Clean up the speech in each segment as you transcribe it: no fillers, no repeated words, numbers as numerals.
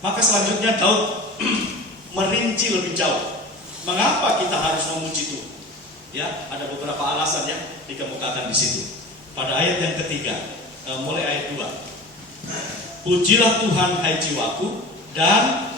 Maka selanjutnya Daud merinci lebih jauh. Mengapa kita harus memuji Tuhan? Ya, ada beberapa alasan yang dikemukakan di situ. Pada ayat yang ketiga, mulai ayat 2. Pujilah Tuhan hai jiwaku, dan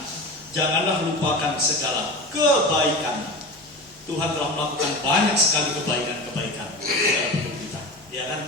janganlah lupakan segala kebaikan. Tuhan telah melakukan banyak sekali kebaikan-kebaikan dalam hidup kita. Ya kan?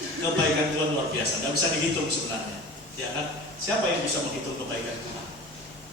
Kebaikan Tuhan luar biasa, tidak bisa dihitung sebenarnya. Ya kan? Siapa yang bisa menghitung kebaikan Tuhan?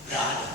Tidak ada.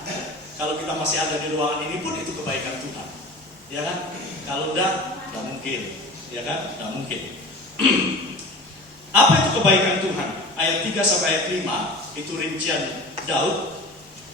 Kalau kita masih ada di ruangan ini pun itu kebaikan Tuhan. Ya kan? Kalau tidak mungkin. Ya kan? Tidak mungkin. Apa itu kebaikan Tuhan? Ayat 3 sampai ayat 5 itu rincian Daud,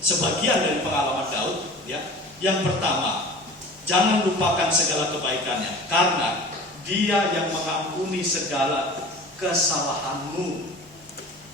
sebagian dari pengalaman Daud. Ya. Yang pertama, jangan lupakan segala kebaikannya, karena Dia yang mengampuni segala kesalahanmu.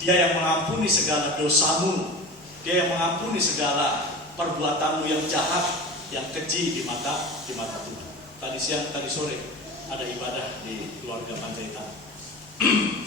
Dia yang mengampuni segala dosamu. Dia yang mengampuni segala perbuatanmu yang jahat, yang keji di mata Tuhan. Tadi siang, tadi sore ada ibadah di keluarga Panjaitan.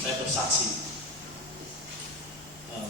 Saya bersaksi.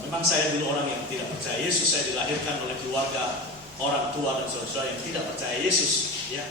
Memang saya dulu orang yang tidak percaya Yesus. Saya dilahirkan oleh keluarga, orang tua dan saudara-saudara yang tidak percaya Yesus. Ya,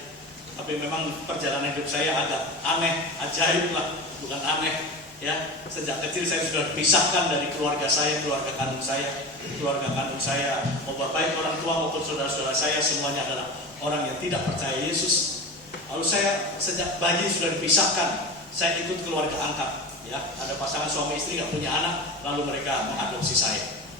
tapi memang perjalanan hidup saya agak aneh, ajaib lah, bukan aneh. Ya, sejak kecil saya sudah dipisahkan dari keluarga saya, keluarga kandung saya. Keluarga kandung saya, baik orang tua maupun saudara-saudara saya, semuanya adalah orang yang tidak percaya Yesus. Lalu saya sejak bayi sudah dipisahkan. Saya ikut keluarga angkat. Ya, ada pasangan suami istri nggak punya anak, lalu mereka mengadopsi saya.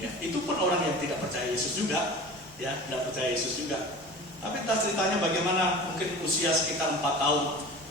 Ya, itu pun orang yang tidak percaya Yesus juga. Ya, tidak percaya Yesus juga. Tapi entah ceritanya bagaimana, mungkin usia sekitar 4 tahun,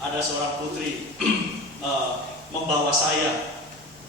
ada seorang putri membawa saya,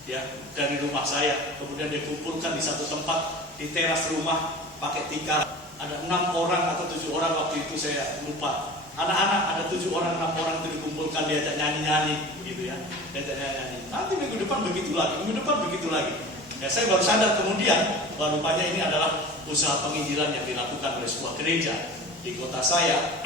ya, dari rumah saya, kemudian dikumpulkan di satu tempat di teras rumah pakai tikar. Ada 6 orang atau 7 orang waktu itu, saya lupa. Anak-anak ada 7 orang, 6 orang itu dikumpulkan, diajak nyanyi-nyanyi, gitu ya, diajak nyanyi-nyanyi. Nanti minggu depan begitu lagi, minggu depan begitu lagi. Ya, saya baru sadar kemudian bahwa rupanya ini adalah usaha penginjilan yang dilakukan oleh sebuah gereja di kota saya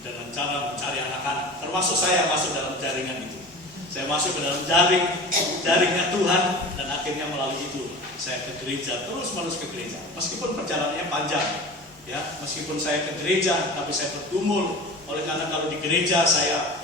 dengan cara mencari anak-anak. Termasuk saya masuk dalam jaringan itu. Saya masuk ke dalam jaringnya Tuhan, dan akhirnya melalui itu saya ke gereja, terus-menerus ke gereja. Meskipun perjalanannya panjang, ya, meskipun saya ke gereja, tapi saya bergumul. Oleh karena kalau di gereja saya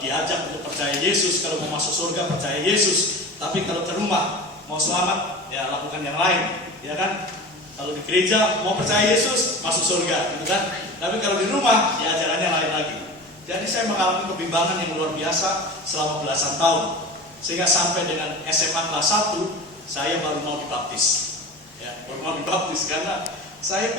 diajak untuk percaya Yesus, kalau mau masuk surga percaya Yesus, tapi kalau ke rumah mau selamat, ya lakukan yang lain, ya kan? Kalau di gereja mau percaya Yesus masuk surga, gitu kan? Tapi kalau di rumah, ya ajarannya lain lagi. Jadi saya mengalami kebimbangan yang luar biasa selama belasan tahun, sehingga sampai dengan SMA kelas 1 saya baru mau dibaptis. Ya, baru mau dibaptis karena saya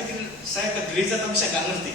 pikir saya ke gereja tapi saya nggak ngerti.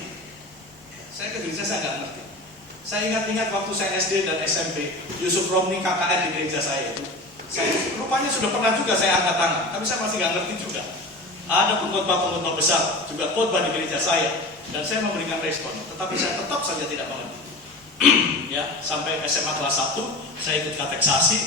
Saya ke gereja saya nggak ngerti. Saya ingat-ingat waktu saya SD dan SMP, Yusuf Romni KKR di gereja saya itu, saya rupanya sudah pernah juga saya angkat tangan, tapi saya masih nggak ngerti juga. Ada pengkhotbah besar juga khotbah di gereja saya, dan saya memberikan respon, tetapi saya tetap saja tidak mengerti. Ya, sampai SMA kelas 1 saya ikut kateksasi.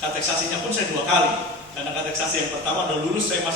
Kateksasinya pun saya 2 kali. Karena kateksasi yang pertama udah lulus, saya masih